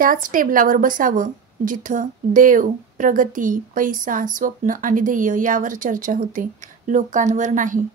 त्याच टेबलावर बसावं जिथं देव, प्रगती, पैसा, स्वप्न आणि ध्येय यावर चर्चा होते, लोकांवर नाही.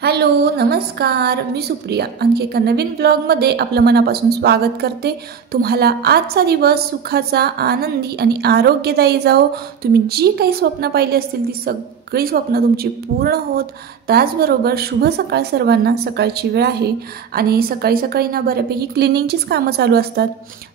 हॅलो, नमस्कार. मी सुप्रिया आणखी एका नवीन ब्लॉगमध्ये आपलं मनापासून स्वागत करते. तुम्हाला आजचा दिवस सुखाचा, आनंदी आणि आरोग्यदायी जाओ. तुम्ही जी काही स्वप्न पाहिली असतील ती सगळी स्वप्न तुमची पूर्ण होत. त्याचबरोबर शुभ सकाळ सर्वांना. सकाळची वेळ आहे आणि सकाळी सकाळी ना बऱ्यापैकी क्लिनिंगचीच कामं चालू असतात.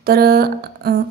तर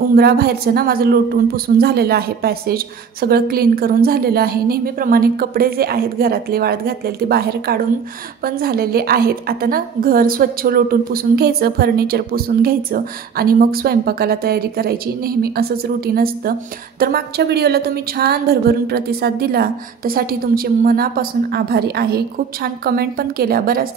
उंबरा बाहेरचं ना माझं लोटून पुसून झालेलं आहे. पॅसेज सगळं क्लीन करून झालेलं आहे. नेहमीप्रमाणे कपडे जे आहेत घरातले वाळत घातलेले ते बाहेर काढून पण झालेले आहेत. आता ना घर स्वच्छ लोटून पुसून घ्यायचं, फर्निचर पुसून घ्यायचं आणि मग स्वयंपाकाला तयारी करायची. नेहमी असंच रुटीन असतं. तर मागच्या व्हिडिओला तुम्ही छान भरभरून प्रतिसाद दिला, त्यासाठी तुमचे मनापासून आभारी आहे. खूप छान कमेंट पण केल्या. बऱ्याच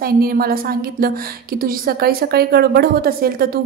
ताईंनी मला सांगितलं की तुझी सकाळी सकाळी गडबड होत असेल तर तू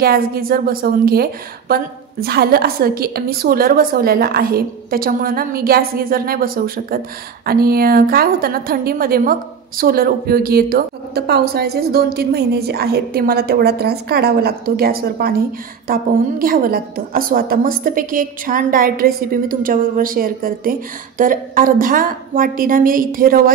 गॅस गिझर बसवून घे. पण झालं असं की मी सोलर बसवलेला आहे, त्याच्यामुळं ना मी गॅस गिझर नाही बसवू शकत. आणि काय होतं ना, थंडीमध्ये मग सोलर उपयोगी येतो. फक्त पावसाळ्याचेच 2-3 महिने जे आहेत ते मला तेवढा त्रास काढावा लागतो. गॅसवर पाणी तापवून घ्यावं लागतं. असो, आता मस्तपैकी एक छान डाएट रेसिपी मी तुमच्याबरोबर शेअर करते. तर अर्धा वाटीना मी इथे रवा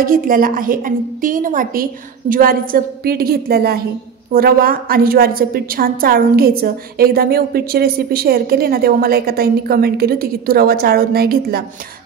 घेतलेला आहे आणि 3 वाटी ज्वारीचं पीठ घेतलेलं आहे. रवा आणि ज्वारीचं पीठ छान चाळून घ्यायचं. एकदा मी उपीटची रेसिपी शेअर केली ना, तेव्हा मला एका ताईंनी कमेंट केली होती की तू रवा चाळून नाही घेतला.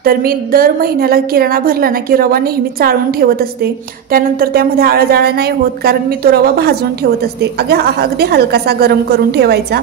तर मी दर महिन्याला किराणा भरला ना की रवा नेहमी चाळून ठेवत असते. त्यानंतर त्यामध्ये आळजाळा नाही होत, कारण मी तो रवा भाजून ठेवत असते. अगदी हलकासा गरम करून ठेवायचा.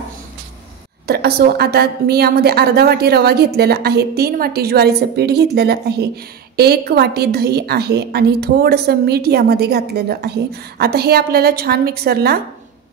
तर असो, आता मी यामध्ये अर्धा वाटी रवा घेतलेला आहे, 3 वाटी ज्वारीचं पीठ घेतलेलं आहे, 1 वाटी दही आहे आणि थोडंसं मीठ यामध्ये घातलेलं आहे. आता हे आपल्याला छान मिक्सरला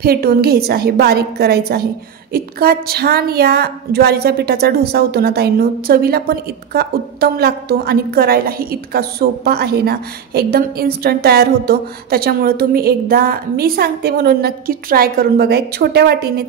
फेटून घ्यायचं आहे, बारीक करायचं आहे. इतका छान या ज्वारीच्या पिठाचा डोसा होतो ना ताईंनो, चवीला पण इतका उत्तम लागतो आणि करायलाही इतका सोपा आहे ना, एकदम इन्स्टंट तयार होतो. त्याच्यामुळं तुम्ही एकदा मी सांगते म्हणून नक्की ट्राय करून बघा. एक छोट्या वाटीने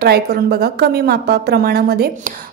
ट्राय करून बघा, कमी प्रमाणामध्ये,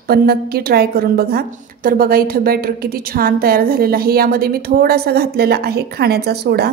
पण नक्की ट्राय करून बघा. तर बघा इथं बॅटर किती छान तयार झालेलं आहे. यामध्ये मी थोडासा घातलेला आहे खाण्याचा सोडा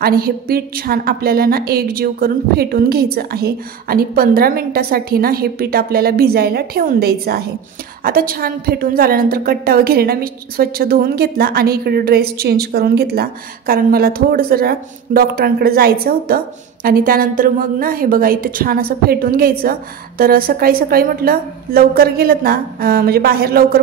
आणि हे पीठ छान आपल्याला ना एकजीव करून फेटून घ्यायचं आहे आणि 15 मिनिटासाठी ना हे पीठ आपल्याला भिजायला ठेवून द्यायचं आहे. आता छान फेटून झाल्यानंतर कट्टा वगैरे ना मी स्वच्छ धुवून घेतला आणि इकडे ड्रेस चेंज करून घेतला, कारण मला थोडंसं डॉक्टरांकडे जायचं होतं. आणि त्यानंतर मग ना हे बघा इथे छान असं फेटून घ्यायचं. तर सकाळी सकाळी म्हटलं लवकर गेलं ना, म्हणजे बाहेर लवकर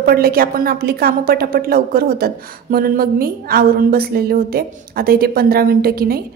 पडलं की आपण आपली कामं पटापट लवकर होतात, म्हणून मग मी आवरून बसलेले होते. आता इथे 15 मिनटं की नाही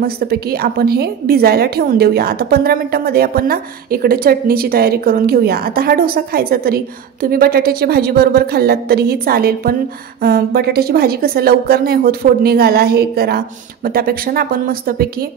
मस्तपैकी आपण हे भिजायला ठेवून देऊया. आता 15 मिनटामध्ये आपण ना इकडे चटणीची तयारी करून घेऊया. आता हा डोसा खायचा तरी तुम्ही बटाट्याची भाजी बरोबर खाल्लात तरीही चालेल, पण बटाट्याची भाजी कसं लवकर नाही होत, फोडणी घाला, हे करा. मग त्यापेक्षा ना आपण मस्तपैकी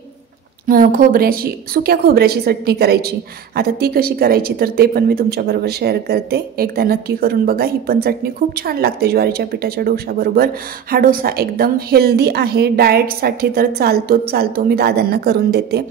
सुक्या खोबऱ्याची चटणी करायची. आता ती कशी करायची तर ते पण मी तुमच्याबरोबर शेअर करते. एकदा नक्की करून बघा. ही पण चटणी खूप छान लागते ज्वारीच्या पिठाच्या डोशाबरोबर. हा डोसा एकदम हेल्दी आहे, डाएटसाठी तर चालतो. मी दादांना करून देते.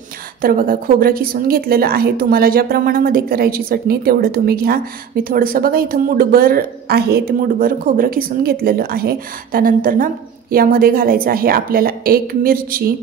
तर बघा खोबरं किसून घेतलेलं आहे. तुम्हाला ज्या प्रमाणामध्ये करायची चटणी तेवढं तुम्ही घ्या. मी थोडंसं बघा इथं मुठभर आहे, ते मुठभर खोबरं किसून घेतलेलं आहे. त्यानंतर ना यामध्ये घालायचं आहे आपल्याला 1 मिरची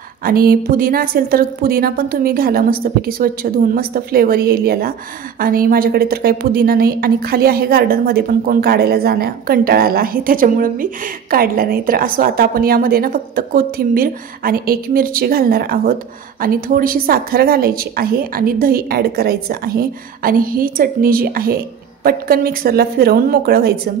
आणि पुदिना असेल तर पुदिना पण तुम्ही घाला, मस्तपैकी स्वच्छ धुवून, मस्त फ्लेवर येईल याला. आणि माझ्याकडे तर काही पुदिना नाही आणि खाली आहे गार्डनमध्ये, पण कोण काढायला कंटाळाला आहे, त्याच्यामुळं मी काढला नाही. तर असं आता आपण यामध्ये ना फक्त कोथिंबीर आणि 1 मिरची घालणार आहोत आणि थोडीशी साखर घालायची आहे आणि दही ॲड करायचं आहे. आणि ही चटणी जी आहे पटकन मिक्सरला फिरवून मोकळं व्हायचं.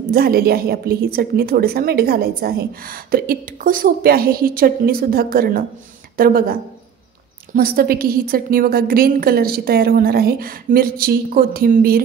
झालेली आहे आपली ही चटणी. थोडंसं मीठ घालायचं आहे. तर इतकं सोपे आहे ही चटणीसुद्धा करणं. तर बघा मस्तपैकी ही चटणी बघा ग्रीन कलरची तयार होणार आहे. मिरची, कोथिंबीर,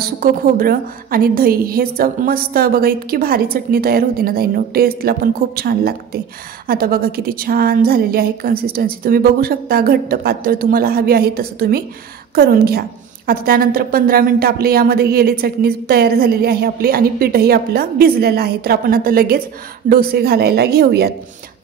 सुकं खोबरं आणि दही हे मस्त बघा इतकी भारी चटणी तयार होते ना ताईंनो, टेस्टला पण खूप छान लागते. आता बघा किती छान झालेली आहे कन्सिस्टन्सी. तुम्ही बघू शकता, घट्ट पातळ तुम्हाला हवी आहे तसं तुम्ही करून घ्या. आता त्यानंतर 15 मिनटं आपले यामध्ये गेली, चटणी तयार झालेली आहे आपली आणि पीठही आपलं भिजलेलं आहे. तर आपण आता लगेच डोसे घालायला घेऊयात.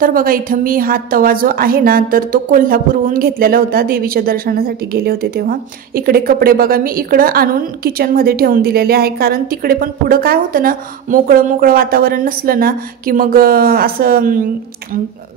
तर बघा इथं मी हा तवा जो आहे ना, तर तो कोल्हापूरहून घेतलेला होता. देवीच्या दर्शनासाठी गेले होते तेव्हा. इकडे कपडे बघा मी इकडं आणून किचनमध्ये ठेवून दिलेले आहे, कारण तिकडे पण पुढं काय होतं ना, मोकळं वातावरण नसलं ना की मग असं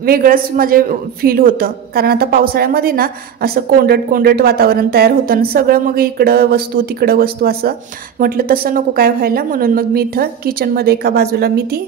वेगळंच म्हणजे फील होतं. कारण आता पावसाळ्यामध्ये ना असं कोंडट वातावरण तयार होतं आणि सगळं मग इकडं वस्तू तिकडं वस्तू असं. म्हटलं तसं नको काय व्हायला, म्हणून मग मी इथं किचनमध्ये एका बाजूला मी ती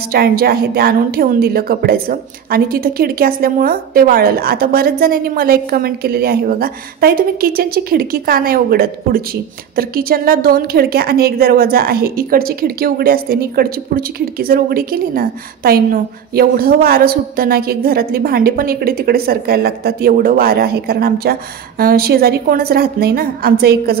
स्टँड जे आहे ते आणून ठेवून दिलं कपड्याचं, आणि तिथं खिडकी असल्यामुळं ते वाळलं. आता बरेच जणांनी मला एक कमेंट केलेली आहे बघा, ताई तुम्ही किचनची खिडकी का नाही उघडत पुढची? तर किचनला 2 खिडक्या आणि 1 दरवाजा आहे. इकडची खिडकी उघडी असते आणि इकडची पुढची खिडकी जर उघडी केली ना ताईंनो, एवढं वारं सुटतं ना की घरातली भांडी पण इकडे तिकडे सरकायला लागतात, एवढं वारं आहे. कारण आमच्या शेजारी कोणच राहत नाही ना, आमचं एकच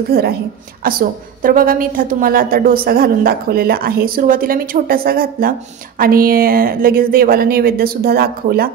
घर आहे. असो, तर बघा मी इथं तुम्हाला आता डोसा घालून दाखवलेला आहे. सुरुवातीला मी छोटासा घातला आणि लगेच देवाला नैवेद्य सुद्धा दाखवला.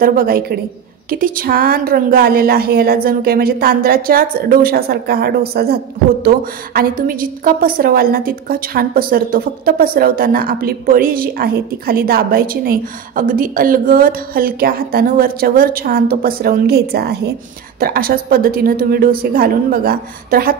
तर बघा इकडे किती छान रंग आलेला आहे. ह्याला जणू काय म्हणजे तांदळाच्याच डोशासारखा हा डोसा होतो आणि तुम्ही जितका पसरवाल ना तितका छान पसरतो. फक्त पसरवताना आपली पळी जी आहे ती खाली दाबायची नाही, अगदी अलगद हलक्या हातानं वरच्यावर छान तो पसरवून घ्यायचा आहे. तर अशाच पद्धतीनं तुम्ही डोसे घालून बघा. तर हा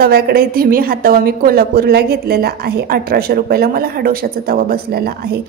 तव्याकडे इथे मी कोल्हापूरला घेतलेला आहे. 1800 रुपयाला मला हा डोशाचा तवा बसलेला आहे.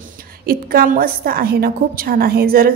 इतका मस्त आहे ना, खूप छान आहे. जर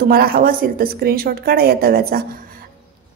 तुम्हाला हवा असेल तर स्क्रीनशॉट काढा या तव्याचा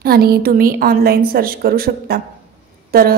आणि तुम्ही ऑनलाईन सर्च करू शकता. तर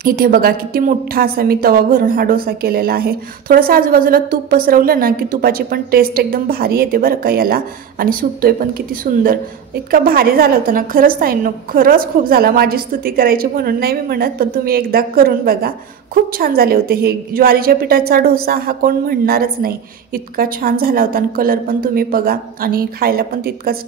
इथे बघा किती मोठा असा मी तवा भरून हा डोसा केलेला आहे. थोडंसं आजूबाजूला तूप पसरवलं ना की तुपाची पण टेस्ट एकदम भारी येते बरं का याला, आणि सुटतोय पण किती सुंदर. इतका भारी झाला होता ना, खरंच ताईंनो, खरंच खूप झाला. माझी स्तुती करायची म्हणून नाही मी म्हणत, पण तुम्ही एकदा करून बघा, खूप छान झाले होते. हे ज्वारीच्या पिठाचा डोसा हा कोण म्हणणारच नाही, इतका छान झाला होता आणि कलर पण तुम्ही बघा आणि खायला पण तितकाच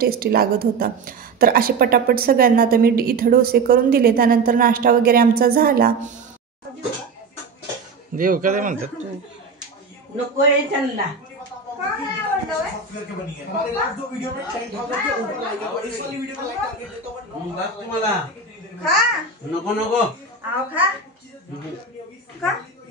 टेस्टी लागत होता. तर असे पटापट सगळ्यांना आता मी इथं डोसे करून दिले. त्यानंतर नाश्ता वगैरे आमचा झाला. देव काय म्हणतात नको आहे त्यांना. नको नको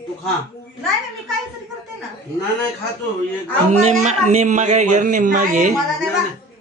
तू खा. नाही खा तू. निम्मा काय घे, निम्मा घे.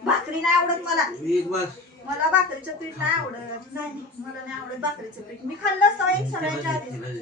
भाकरी नाही आवडत मला. एक बस. मला भाकरीचं पीठ नाही आवडत. नाही मला नाही आवडत भाकरीचं पीठ. मी खाल्लं असतं एक सगळ्यांच्या आधी.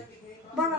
बघा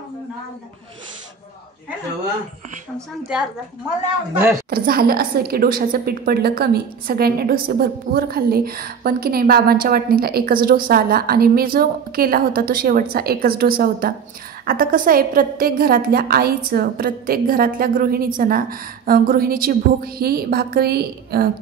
सांगते अर्धा. मला नाही आवडत. तर झालं असं की डोशाचं पीठ पडलं कमी. सगळ्यांनी डोसे भरपूर खाल्ले, पण की नाही बाबांच्या वाटणीला एकच डोसा आला आणि मी जो केला होता तो शेवटचा एकच डोसा होता. आता कसं आहे, प्रत्येक घरातल्या आईचं, प्रत्येक घरातल्या गृहिणीचं ना, गृहिणीची भूक ही भाकरी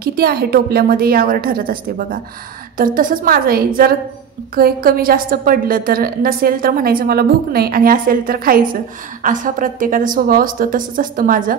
किती आहे टोपल्यामध्ये यावर ठरत असते बघा. तर तसंच माझं आहे, जर कमी जास्त पडलं तर नसेल तर म्हणायचं मला भूक नाही, आणि असेल तर खायचं, असा प्रत्येकाचा स्वभाव असतो. तसंच असतं माझं.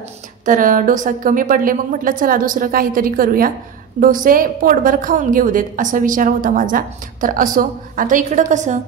तर डोसा कमी पडले, मग म्हटलं चला दुसरं काहीतरी करूया, डोसे पोटभर खाऊन घेऊ देत, असा विचार होता माझा. तर असो, आता इकडं कसं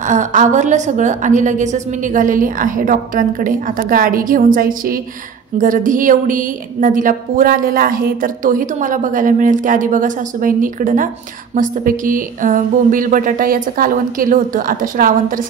आवरलं सगळं आणि लगेचच मी निघालेली आहे डॉक्टरांकडे. आता गाडी घेऊन जायची, गर्दी एवढी, नदीला पूर आलेला आहे, तर तोही तुम्हाला बघायला मिळेल. त्याआधी बघा सासूबाईंनी इकडं ना मस्तपैकी बोंबील बटाटा याचं कालवण केलं होतं. आता श्रावण तर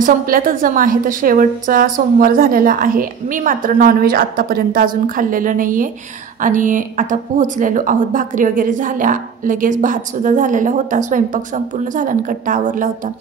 संपल्यातच जमा आहे, तर शेवटचा सोमवार झालेला आहे. मी मात्र नॉनव्हेज आत्तापर्यंत अजून खाल्लेलं नाही आहे आणि आता पोहोचलेलो आहोत. भाकरी वगैरे झाल्या, लगेच भातसुद्धा झालेला होता, स्वयंपाक संपूर्ण झाला आणि कट्टा आवरला होता.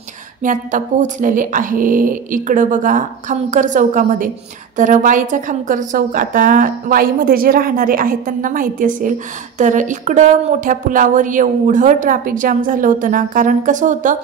मी आत्ता पोहोचलेले आहे इकडं बघा खामकर चौकामध्ये. तर वाईचा खामकर चौक, आता वाईमध्ये जे राहणारे आहेत त्यांना माहिती असेल. तर इकडं मोठ्या पुलावर एवढं ट्रॅफिक जाम झालं होतं ना, कारण कसं होतं,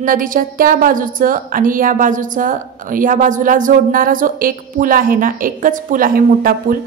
नदीच्या त्या बाजूचं आणि या बाजूला जोडणारा जो एक पूल आहे ना, एकच पूल आहे मोठा पूल,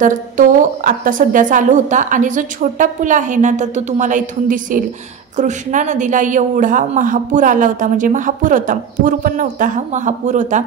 तर तो आत्ता सध्या चालू होता. आणि जो छोटा पूल आहे ना, तर तो तुम्हाला इथून दिसेल. कृष्णा नदीला एवढा महापूर आला होता, म्हणजे महापूर होता, पूर पण नव्हता, हा महापूर होता.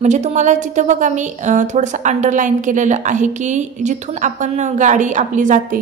म्हणजे तुम्हाला तिथं बघा मी थोडंसं अंडरलाईन केलेलं आहे की जिथून आपण गाडी आपली जाते,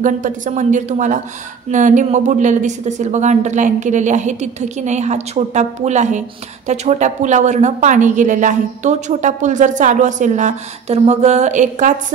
गणपतीचं मंदिर तुम्हाला निम्म बुडलेलं दिसत असेल बघा, अंडरलाईन केलेली आहे. तिथं की नाही हा छोटा पूल आहे, त्या छोट्या पुलावरनं पाणी गेलेलं आहे. तो छोटा पूल जर चालू असेल ना, तर मग एकाच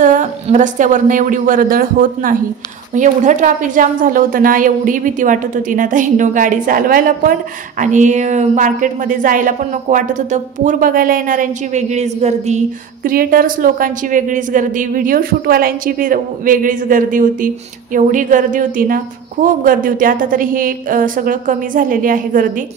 रस्त्यावरनं एवढी वर्दळ होत नाही. एवढं ट्रॅफिक जाम झालं होतं ना, एवढी भीती वाटत होती ना ताईंनो, गाडी चालवायला पण आणि मार्केटमध्ये जायला पण नको वाटत होतं. पूर बघायला येणाऱ्यांची वेगळीच गर्दी, क्रिएटर्स लोकांची वेगळीच गर्दी, व्हिडिओ शूटवाल्यांची वेगळीच गर्दी होती. एवढी गर्दी होती ना, खूप गर्दी होती. आता तरी हे सगळं कमी झालेली आहे गर्दी.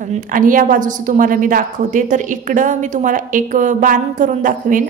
आणि या बाजूचं तुम्हाला मी दाखवते. तर इकडं मी तुम्हाला एक बाण करून दाखवेन.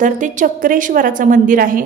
तर ते चक्रेश्वराचं मंदिर आहे.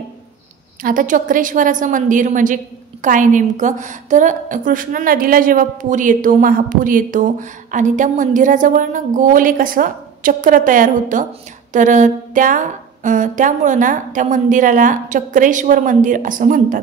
आता चक्रेश्वराचं मंदिर म्हणजे काय नेमकं, तर कृष्णा नदीला जेव्हा पूर येतो, महापूर येतो आणि त्या मंदिराजवळ ना गोल एक असं चक्र तयार होतं. तर त्यामुळं ना त्या मंदिराला चक्रेश्वर मंदिर असं म्हणतात.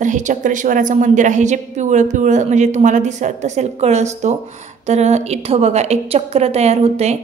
तर हे चक्रेश्वराचं मंदिर आहे, जे पिवळं पिवळं म्हणजे तुम्हाला दिसत असेल कळस तो. तर इथं बघा एक चक्र तयार होतंय,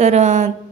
तर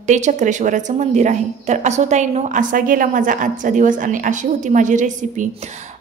ते चक्रेश्वराचं मंदिर आहे. तर असो ताईंनो, असा गेला माझा आजचा दिवस आणि अशी होती माझी रेसिपी.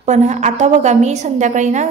पण आता बघा मी संध्याकाळी ना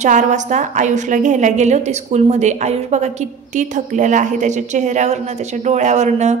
4 वाजता आयुषला घ्यायला गेले होते स्कूलमध्ये. आयुष बघा किती थकलेला आहे, त्याच्या चेहऱ्यावरनं त्याच्या डोळ्यावरनं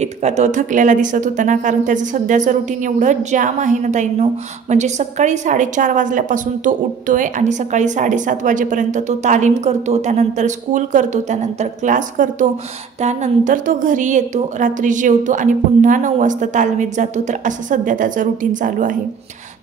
इतका तो थकलेला दिसत होता ना, कारण त्याचं सध्याचं रुटीन एवढं जाम आहे ना ताईंनो. म्हणजे सकाळी 4:30 वाजल्यापासून तो उठतोय आणि सकाळी 7:30 वाजेपर्यंत तो तालीम करतो, त्यानंतर स्कूल करतो, त्यानंतर क्लास करतो, त्यानंतर तो घरी येतो, रात्री जेवतो आणि पुन्हा 9 वाजता तालमीत जातो. तर असं सध्या त्याचं रुटीन चालू आहे.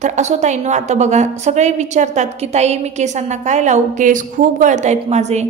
तर असो ताईंनो, आता बघा सगळे विचारतात की ताई मी केसांना काय लावू, केस खूप गळत आहेत माझे.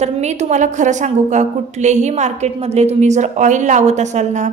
तर मी तुम्हाला खरं सांगू का, कुठलेही मार्केटमधले तुम्ही जर ऑइल लावत असाल ना,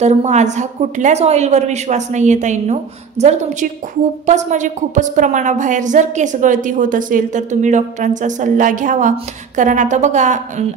तर माझा कुठल्याच ऑइलवर विश्वास नाही आहे ताईंनो. जर तुमची खूपच प्रमाणाबाहेर जर केस गळती होत असेल तर तुम्ही डॉक्टरांचा सल्ला घ्यावा. कारण आता बघा,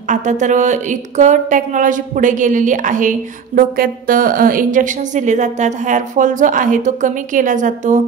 आता तर इतकं टेक्नॉलॉजी पुढे गेलेली आहे. डोक्यात इंजेक्शन्स दिले जातात, हेअरफॉल जो आहे तो कमी केला जातो.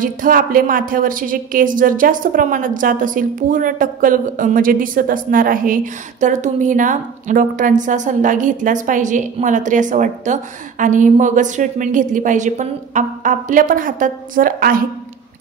जिथं आपले माथ्यावरचे जे केस जर जास्त प्रमाणात जात असेल, पूर्ण टक्कल म्हणजे दिसत असणार आहे, तर तुम्ही ना डॉक्टरांचा सल्ला घेतलाच पाहिजे, मला तरी असं वाटतं. आणि मगच ट्रीटमेंट घेतली पाहिजे. पण आपल्या पण हातात जर आहे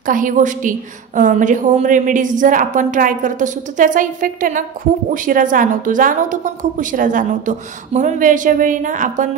काही गोष्टी, म्हणजे होम रेमेडीज जर आपण ट्राय करत असू तर त्याचा इफेक्ट आहे ना खूप उशिरा जाणवतो पण खूप उशिरा जाणवतो. म्हणून वेळच्या वेळी ना आपण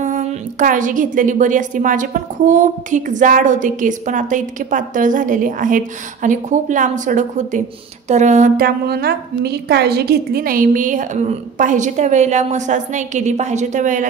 काळजी घेतलेली बरी असते. माझे पण खूप थिक जाड होते केस, पण आता इतके पातळ झालेले आहेत आणि खूप लांब सडक होते. तर त्यामुळं ना मी काळजी घेतली नाही. मी पाहिजे त्या वेळेला मसाज नाही केली, पाहिजे त्या वेळेला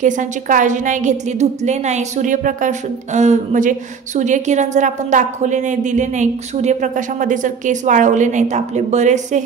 केसांची काळजी नाही घेतली, धुतले नाही, सूर्यप्रकाश म्हणजे सूर्यकिरण जर आपण दाखवले नाही, दिले नाही, सूर्यप्रकाशामध्ये जर केस वाळवले नाही, तर आपले बरेचसे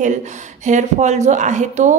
हेअरफॉल जो आहे तो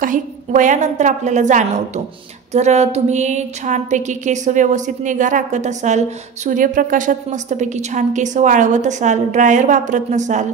काही वयानंतर आपल्याला जाणवतो. जर तुम्ही छानपैकी केस व्यवस्थित निगा राखत असाल, सूर्यप्रकाशात मस्तपैकी छान केस वाळवत असाल, ड्रायर वापरत नसाल,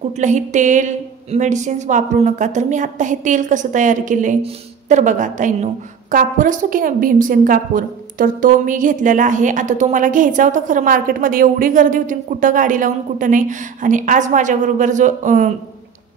कुठलंही तेल मेडिसिन्स वापरू नका. तर मी आत्ता हे तेल कसं तयार केलं आहे, तर बघा ताईंनो, कापूर असतो की ना भीमसेन कापूर, तर तो मी घेतलेला आहे. आता तो मला घ्यायचा होता खरं, मार्केटमध्ये एवढी गर्दी होती, कुठं गाडी लावून कुठं नाही. आणि आज माझ्याबरोबर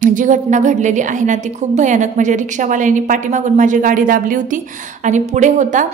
जी घटना घडलेली आहे ना ती खूप भयानक. म्हणजे रिक्षावाल्यांनी पाठीमागून माझी गाडी दाबली होती आणि पुढे होता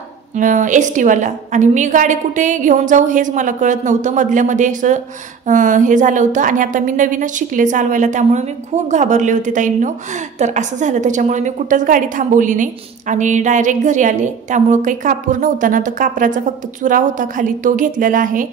ST-वाला, आणि मी गाडी कुठे घेऊन जाऊ हेच मला कळत नव्हतं. मधल्यामध्ये असं हे झालं होतं. आणि आता मी नवीनच शिकले चालवायला, त्यामुळे मी खूप घाबरले होते ताईंनो. तर असं झालं, त्याच्यामुळे मी कुठंच गाडी थांबवली नाही आणि डायरेक्ट घरी आले. त्यामुळं काही कापूर नव्हता ना, तर कापराचा फक्त चुरा होता खाली, तो घेतलेला आहे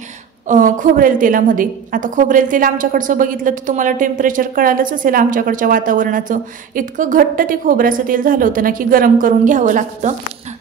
खोबरेल तेलामध्ये. आता खोबरेल तेल आमच्याकडचं बघितलं तर तुम्हाला टेम्परेचर कळालंच असेल आमच्याकडच्या वातावरणाचं. इतकं घट्ट ते खोबऱ्याचं तेल झालं होतं ना की गरम करून घ्यावं लागतं.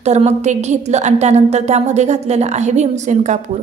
तर मग ते घेतलं आणि त्यानंतर त्यामध्ये घातलेलं आहे भीमसेन कापूर.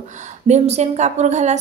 भीमसेन कापूर घाला,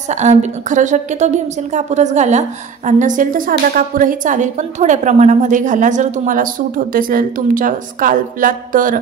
खरं शक्यतो भीमसेन कापूरच घाला, आणि नसेल तर साधा कापूरही चालेल, पण थोड्या प्रमाणामध्ये घाला. जर तुम्हाला सूट होत असेल तुमच्या स्काल्पला तर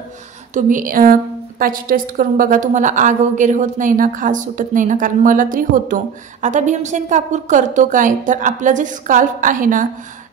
तुम्ही पॅच टेस्ट करून बघा, तुम्हाला आग वगैरे होत नाही ना, खास सुटत नाही ना, कारण मला तरी होतो. आता भीमसेन कापूर करतो काय, तर आपलं जे स्काल्प आहे ना,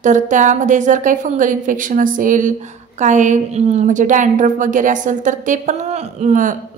तर त्यामध्ये जर काही फंगल इन्फेक्शन असेल, काय म्हणजे डॅन्ड्रफ वगैरे असेल तर ते पण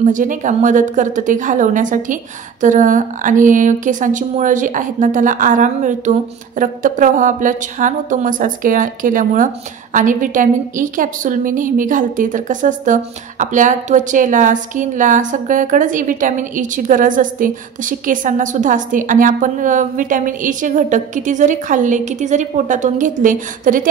म्हणजे नाही का मदत करतं ते घालवण्यासाठी. तर आणि केसांची मुळं जी आहेत ना त्याला आराम मिळतो, रक्तप्रवाह आपला छान होतो मसाज केल्यामुळं. आणि विटॅमिन E कॅप्सूल मी नेहमी घालते. तर कसं असतं, आपल्या त्वचेला, स्किनला सगळ्याकडेच विटॅमिन Eची गरज असते, तशी केसांना सुद्धा असते. आणि आपण विटॅमिन Eचे घटक किती जरी खाल्ले, किती जरी पोटातून घेतले, तरी ते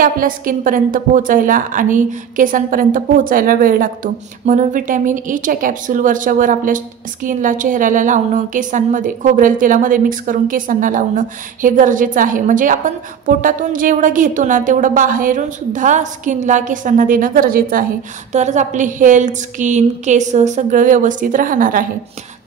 आपल्या स्किनपर्यंत पोहोचायला आणि केसांपर्यंत पोहोचायला वेळ लागतो. म्हणून व्हिटॅमिन ईच्या कॅप्सूल वरच्या आपल्या स्किनला, चेहऱ्याला लावणं, केसांमध्ये खोबरेल तेलामध्ये मिक्स करून केसांना लावणं हे गरजेचं आहे. म्हणजे आपण पोटातून जेवढं घेतो ना तेवढं बाहेरून सुद्धा स्किनला, केसांना देणं गरजेचं आहे. तरच आपली हेल्थ, स्किन, केस सगळं व्यवस्थित राहणार आहे.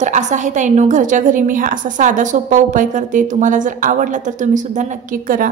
तर असं आहे ताईंनो, घरच्या घरी मी हा असा साधा सोपा उपाय करते. तुम्हाला जर आवडला तर तुम्ही सुद्धा नक्की करा.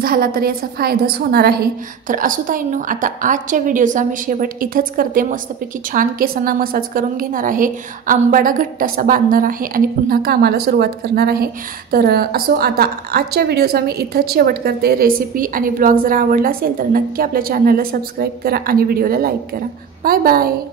झाला तर याचा फायदाच होणार आहे. तर असो ताईंनो, आता आजच्या व्हिडिओचा मी शेवट इथंच करते. मस्तपैकी छान केसांना मसाज करून घेणार आहे, आंबाडा घट्ट असा बांधणार आहे आणि पुन्हा कामाला सुरुवात करणार आहे. तर असो, आता आजच्या व्हिडिओचा मी इथंच शेवट करते. रेसिपी आणि ब्लॉग जर आवडला असेल तर नक्की आपल्या चॅनलला सबस्क्राईब करा आणि व्हिडिओला लाईक करा. Bye bye.